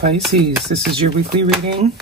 Pisces, this is your weekly reading.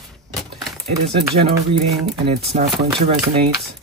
It is a general reading and it's not going to resonate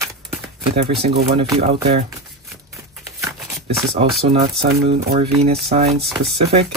with every single one of you out there. This is also not Sun, Moon, or Venus sign specific.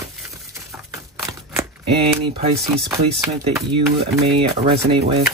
Any Pisces placement that you may resonate with,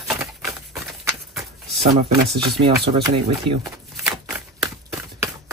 some of the messages may also resonate with you.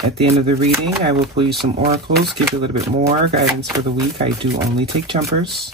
At the end of the reading, I will pull you some oracles, give you a little bit more guidance for the week. I do only take jumpers,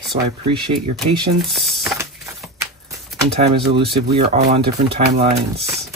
so I appreciate your patience. And time is elusive. We are all on different timelines.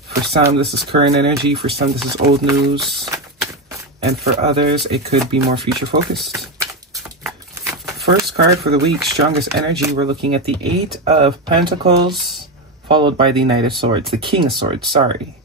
For some, this is current energy. For some, this is old news. And for others, it could be more future focused. First card for the week, strongest energy. We're looking at the 8 of Pentacles, followed by the Knight of Swords, the King of Swords, sorry.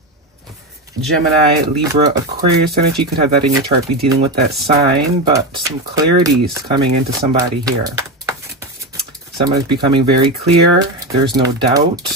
Gemini, Libra, Aquarius energy, could have that in your chart, be dealing with that sign, but some clarity is coming into somebody here. Someone is becoming very clear. There's no doubt.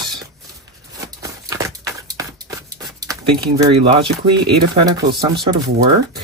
Thinking very logically. 8 of Pentacles, some sort of work.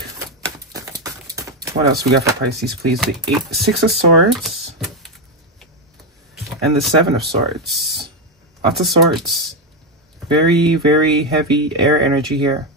What else we got for Pisces, please? The 6 of Swords and the 7 of Swords. Lots of swords. Very, very heavy air energy here.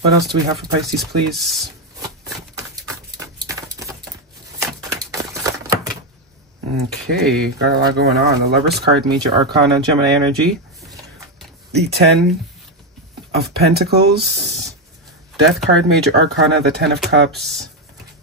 What else do we have for Pisces, please? Okay, got a lot going on. The Lover's card, Major Arcana, Gemini energy. The 10 of Pentacles. Death card, Major Arcana, the 10 of Cups.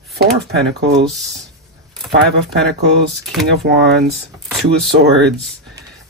4 of Pentacles. 5 of Pentacles, King of Wands, 2 of Swords,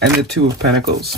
and the 2 of Pentacles.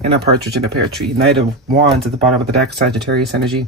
And a partridge in a pear tree. Knight of Wands at the bottom of the deck, Sagittarius energy.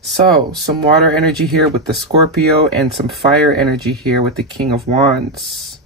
So, some water energy here with the Scorpio and some fire energy here with the King of Wands.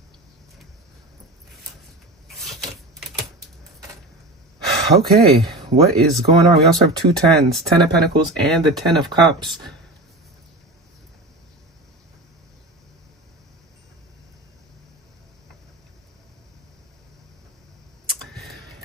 Okay, what is going on? We also have 2 10s, 10 of Pentacles and the 10 of Cups.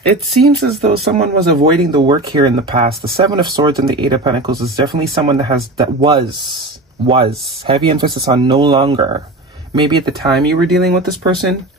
It seems as though someone was avoiding the work here in the past. The 7 of Swords and the 8 of Pentacles is definitely someone that was heavy emphasis on no longer. Maybe at the time you were dealing with this person.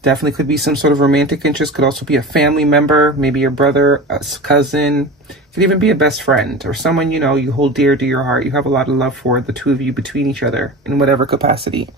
Definitely could be some sort of romantic interest. Could also be a family member, maybe your brother, a cousin. Could even be a best friend or someone, you know, you hold dear to your heart. You have a lot of love for, the two of you between each other in whatever capacity.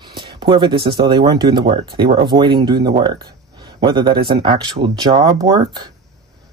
Whoever this is, though, they weren't doing the work. They were avoiding doing the work. Whether that is an actual job work,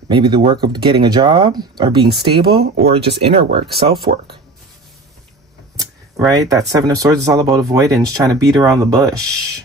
maybe the work of getting a job or being stable, or just inner work, self-work. Right? That 7 of Swords is all about avoidance, trying to beat around the bush.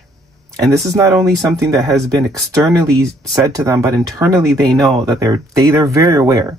And this is not only something that has been externally said to them, but internally they know that they're very aware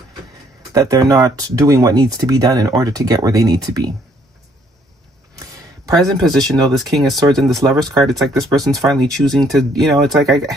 that they're not doing what needs to be done in order to get where they need to be. Present position, though, this King of Swords and this Lover's card, it's like this person's finally choosing to, you know, it's like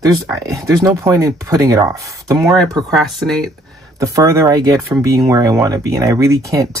there's no point in putting it off. The more I procrastinate, the further I get from being where I want to be. And I really can't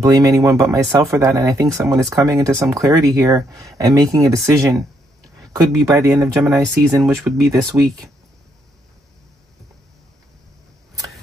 blame anyone but myself for that. And I think someone is coming into some clarity here and making a decision. Could be by the end of Gemini season, which would be this week.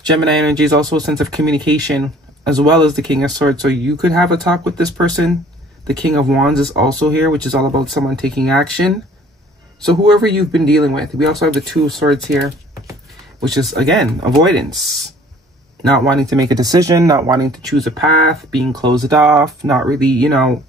Gemini energy is also a sense of communication, as well as the King of Swords. So you could have a talk with this person. The King of Wands is also here, which is all about someone taking action. So whoever you've been dealing with. We also have the 2 of Swords here, which is, again, avoidance. Not wanting to make a decision, not wanting to choose a path, being closed off, not really, you know,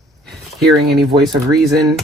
hearing any voice of reason.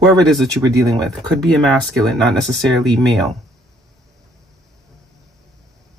Whoever it is that you were dealing with. Could be a masculine, not necessarily male.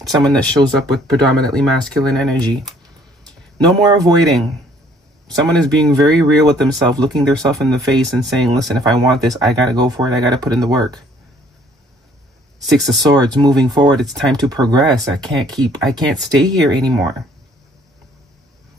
Someone that shows up with predominantly masculine energy. No more avoiding. Someone is being very real with themselves, looking themselves in the face and saying, listen, if I want this, I got to go for it. I got to put in the work. 6 of Swords, moving forward. It's time to progress. I can't stay here anymore.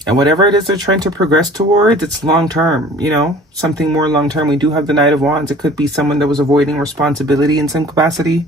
And whatever it is they're trying to progress towards, it's long-term, you know, something more long-term. We do have the Knight of Wands. It could be someone that was avoiding responsibility in some capacity,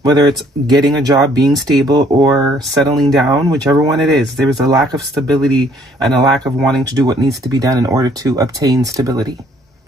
whether it's getting a job, being stable, or settling down, whichever one it is. There is a lack of stability and a lack of wanting to do what needs to be done in order to obtain stability.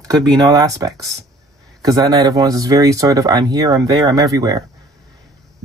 Could be in all aspects. Because that Knight of Wands is very sort of, I'm here, I'm there, I'm everywhere.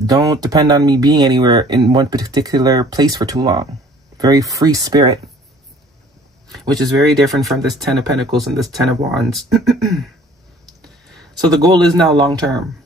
Don't depend on me being anywhere in one particular place for too long. Very free spirit. which is very different from this 10 of Pentacles and this 10 of Wands. So the goal is now long-term.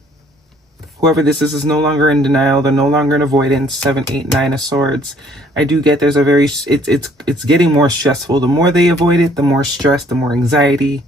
Whoever this is no longer in denial. They're no longer in avoidance. 7, 8, 9 of Swords. I do get there's a very, it's getting more stressful. The more they avoid it, the more stress, the more anxiety,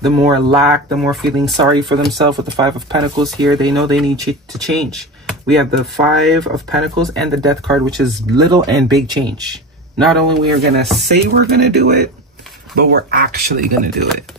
the more lack, the more feeling sorry for themselves. With the 5 of Pentacles here, they know they need to change. We have the 5 of Pentacles and the Death card, which is little and big change. Not only we are going to say we're going to do it, but we're actually going to do it.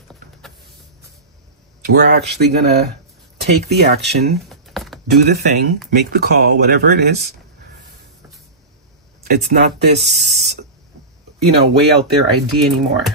We're actually going to take the action, do the thing, make the call, whatever it is. It's not this, you know, way out there idea anymore.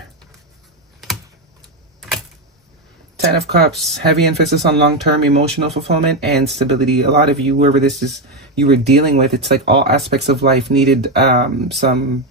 10 of Cups, heavy emphasis on long-term emotional fulfillment and stability. A lot of you, whoever this is, you were dealing with, it's like all aspects of life needed some,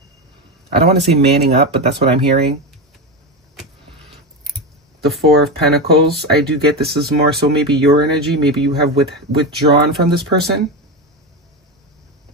I don't want to say manning up, but that's what I'm hearing. The 4 of Pentacles, I do get this is more so maybe your energy. Maybe you have withdrawn from this person.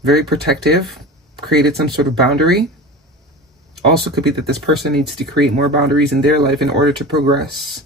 Very protective. Created some sort of boundary. Also could be that this person needs to create more boundaries in their life in order to progress.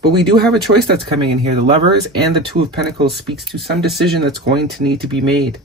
But we do have a choice that's coming in here. The Lovers and the 2 of Pentacles speaks to some decision that's going to need to be made.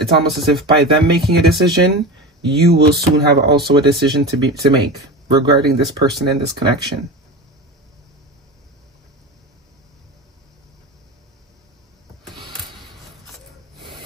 It's almost as if by them making a decision, you will soon have also a decision to make regarding this person and this connection.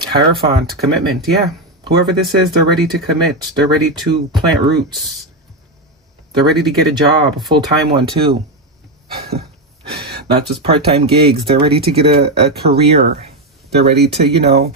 Hierophant, commitment. Yeah, whoever this is, they're ready to commit. They're ready to plant roots. They're ready to get a job, a full-time one too. Not just part-time gigs. They're ready to get a career. They're ready to, you know,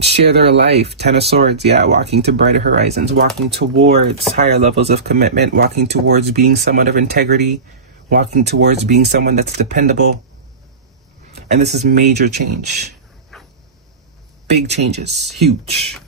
share their life. 10 of Swords. Yeah, walking to brighter horizons, walking towards higher levels of commitment, walking towards being someone of integrity, walking towards being someone that's dependable. And this is major change. Big changes. Huge.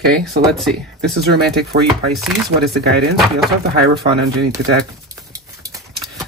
Okay, so let's see. This is romantic for you, Pisces. What is the guidance? We also have the Hierophant underneath the deck.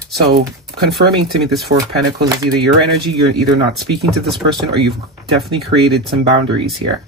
So confirming to me this 4 of Pentacles is either your energy, you're either not speaking to this person, or you've definitely created some boundaries here.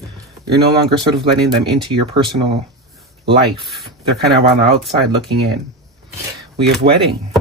You're no longer sort of letting them into your personal life. They're kind of on the outside looking in. We have wedding.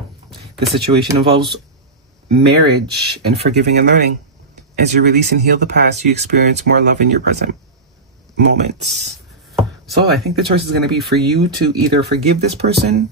The situation involves marriage and forgiving and learning. As you release and heal the past, you experience more love in your present moments. So I think the choice is going to be for you to either forgive this person.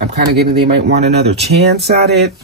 I'm kind of getting they might want another chance at it.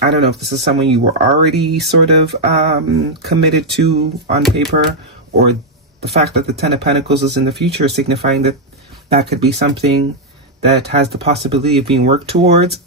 I don't know if this is someone you were already sort of committed to on paper, or the fact that the 10 of Pentacles is in the future, signifying that that could be something that has the possibility of being worked towards.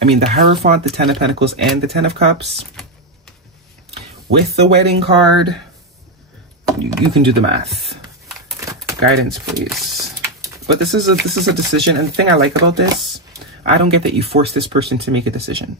I mean, the Hierophant, the 10 of Pentacles, and the 10 of Cups. With the wedding card, you can do the math. Guidance, please. But this is a decision, and the thing I like about this, I don't get that you force this person to make a decision.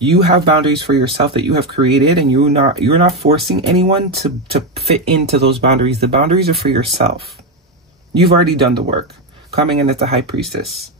You have boundaries for yourself that you have created, and you're not forcing anyone to fit into those boundaries. The boundaries are for yourself. You've already done the work, coming in as the High Priestess.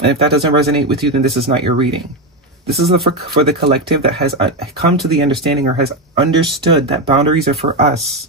And if that doesn't resonate with you, then this is not your reading. This is for the collective that has come to the understanding or has understood that boundaries are for us.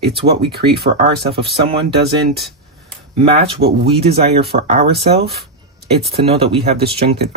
It's what we create for ourselves. If someone doesn't match what we desire for ourselves, it's to know that we have the strength in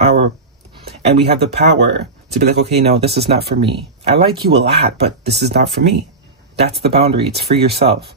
and we have the power to be like, okay, no, this is not for me. I like you a lot, but this is not for me. That's the boundary. It's for yourself.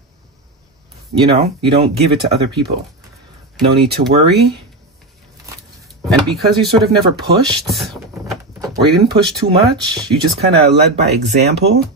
You know, you don't give it to other people. No need to worry. And because you sort of never pushed, or you didn't push too much, you just kind of led by example.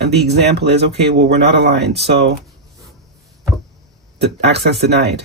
And the example is, okay, well, we're not aligned, so the access denied.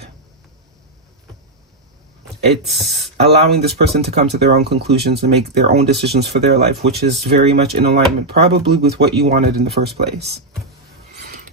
It's allowing this person to come to their own conclusions and make their own decisions for their life, which is very much in alignment, probably with what you wanted in the first place.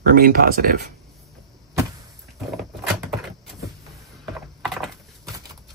Remain positive.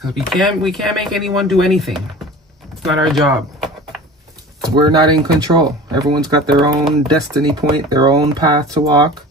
Because we can't make anyone do anything. It's not our job. We're not in control. Everyone's got their own destiny point, their own path to walk.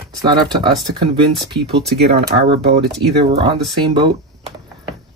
It's not up to us to convince people to get on our boat. It's either we're on the same boat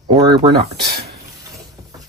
or we're not.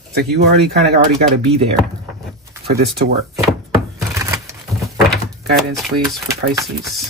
It's like you already got to be there for this to work. Guidance, please, for Pisces.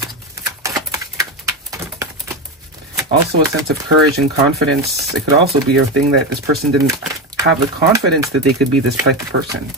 Also, a sense of courage and confidence. It could also be a thing that this person didn't have the confidence that they could be this type of person.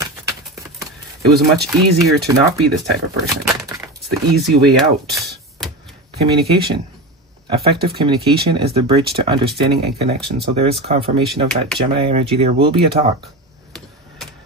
It was much easier to not be this type of person. It's the easy way out. Communication. Effective communication is the bridge to understanding and connection. So there is confirmation of that Gemini energy. There will be a talk.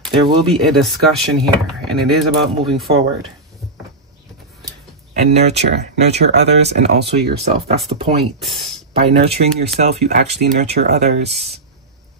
There will be a discussion here. And it is about moving forward. And nurture. Nurture others and also yourself. That's the point. By nurturing yourself, you actually nurture others.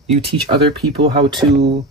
You teach other people how to,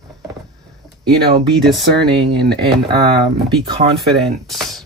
you know, be discerning and be confident.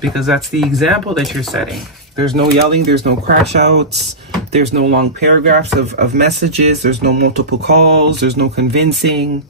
Because that's the example that you're setting. There's no yelling. There's no crash outs. There's no long paragraphs of messages. There's no multiple calls. There's no convincing.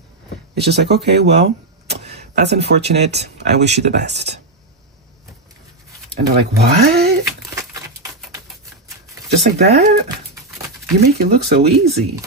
It's just like, okay, well, that's unfortunate. I wish you the best. And they're like, what? Just like that? You make it look so easy.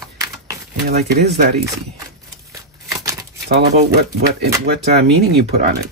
And you're like, it is that easy. It's all about what meaning you put on it.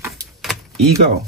Ego.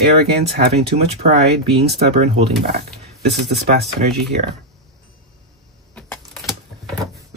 Arrogance, having too much pride, being stubborn, holding back. This is the Pisces energy here.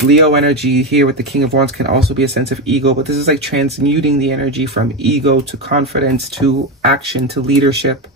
Leo energy here with the King of Wands can also be a sense of ego, but this is like transmuting the energy from ego to confidence to action to leadership.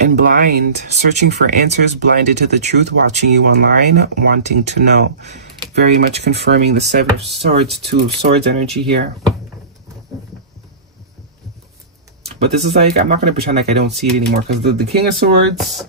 And blind, searching for answers, blinded to the truth, watching you online, wanting to know. Very much confirming the Seven of Swords, Two of Swords energy here. But this is like, I'm not going to pretend like I don't see it anymore, because the King of Swords,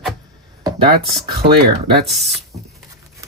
that's clear. That's,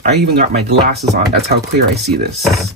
I even got my glasses on. That's how clear I see this.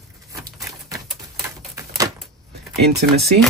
Intimacy.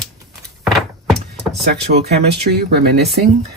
Sexual chemistry, reminiscing.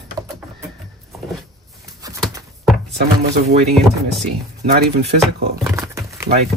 Someone was avoiding intimacy, not even physical, like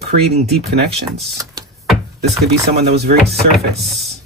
creating deep connections. This could be someone that was very surface.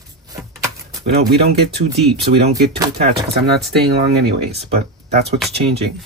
We don't get too deep, so we don't get too attached, because I'm not staying long anyways, but that's what's changing.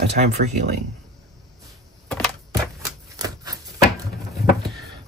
A time for healing.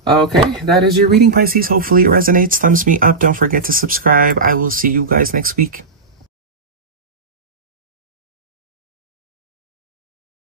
Okay, that is your reading, Pisces. Hopefully it resonates. Thumbs me up. Don't forget to subscribe. I will see you guys next week.